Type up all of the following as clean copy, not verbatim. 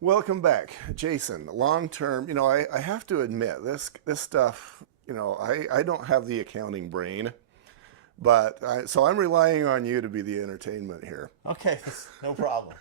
Welcome back, Jason. Long term, I have to admit this stuff. I don't have the accounting brain, so I'm relying on you to be the entertainment here. Okay, no problem.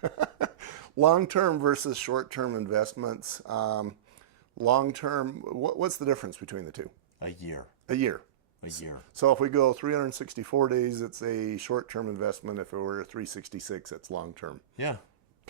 Long term versus short term investments. Long term, what's the difference between the two? A year. A year. A year. So if we go 364 days, it's a short term investment. If it were 366, it's long term. Yeah.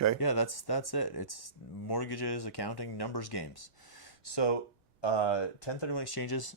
Okay. Yeah, that's it. It's mortgages, accounting, numbers games. So, 1031 exchanges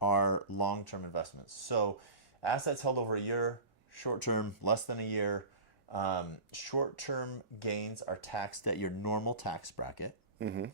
are long-term investments. So, assets held over a year, short-term less than a year. Short-term gains are taxed at your normal tax bracket. Mm-hmm.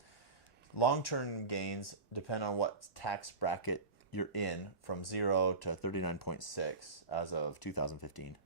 Long-term gains depend on what tax bracket you're in, from 0 to 39.6 as of 2015.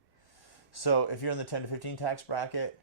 So, if you're in the 10 to 15 tax bracket,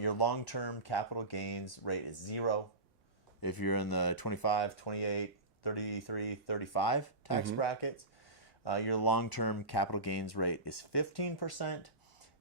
your long-term capital gains rate is 0. If you're in the 25, 28, 33, 35 tax brackets, your long-term capital gains rate is 15%.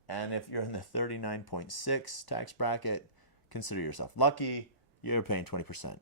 And if you're in the 39.6 tax bracket, consider yourself lucky. You're paying 20%.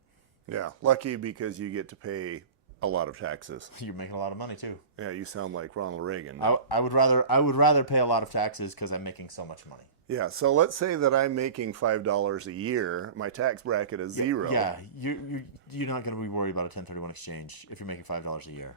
Yeah, lucky because you get to pay a lot of taxes. You're making a lot of money too. Yeah, you sound like Ronald Reagan. I would rather pay a lot of taxes because I'm making so much money. Yeah, so let's say that I'm making $5 a year. My tax bracket is 0. Yeah, you're not going to be worried about a 1031 exchange if you're making $5 a year.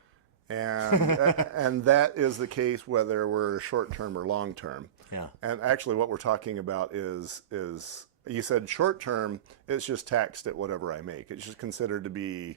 And and that is the case whether we're short term or long term. Yeah. And actually, what we're talking about is you said short term. It's just taxed at whatever I make. It's just considered to be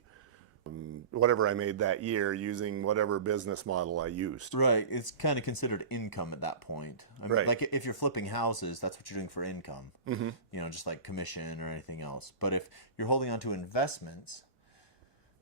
whatever I made that year using whatever business model I used. Right. It's kind of considered income at that point. I mean, Right. like if you're flipping houses, that's what you're doing for income. Mm-hmm. Just like commission or anything else. But if you're holding on to investments,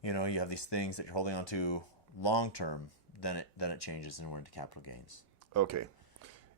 you have these things that you're holding on to long term, then it changes and we're into capital gains. Okay.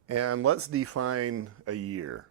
And let's define a year.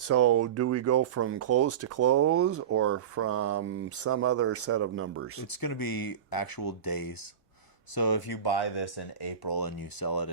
So do we go from close to close or from some other set of numbers? It's going to be actual days. So if you buy this in April and you sell it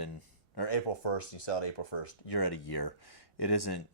or April 1st, you sell it April 1st, you're at a year. It isn't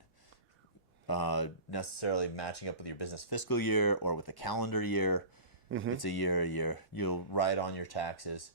necessarily matching up with your business fiscal year or with the calendar year. Mm-hmm. It's a year. You'll write on your taxes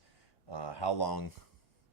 how long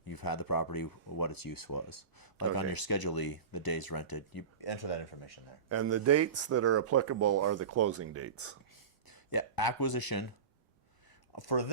you've had the property, what its use was. Like on your Schedule E, the days rented, you enter that information there. And the dates that are applicable are the closing dates. Yeah, acquisition. For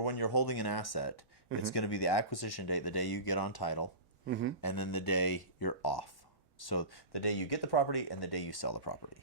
when you're holding an asset, it's going to be the acquisition date, the day you get on title, and then the day you're off. So the day you get the property and the day you sell the property.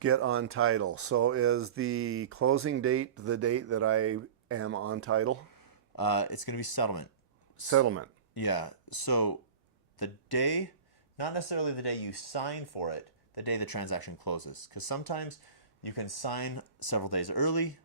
Get on title. So is the closing date the date that I am on title? It's going to be settlement. Settlement. Yeah. So the day, not necessarily the day you sign for it, the day the transaction closes. Because sometimes you can sign several days early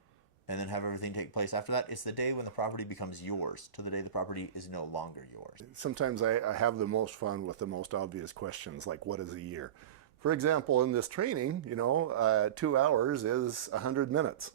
and then have everything take place after that. It's the day when the property becomes yours to the day the property is no longer yours. Sometimes I have the most fun with the most obvious questions, like what is a year? For example, in this training, 2 hours is 100 minutes.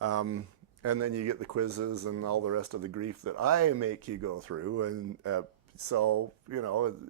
And then you get the quizzes and all the rest of the grief that I make you go through. And so,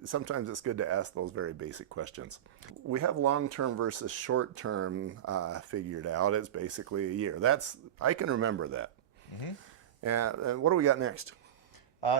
sometimes it's good to ask those very basic questions. We have long-term versus short-term figured out. It's basically a year. I can remember that. Mm-hmm. And what do we got next?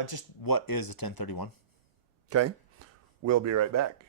Just what is a 1031? Okay. We'll be right back.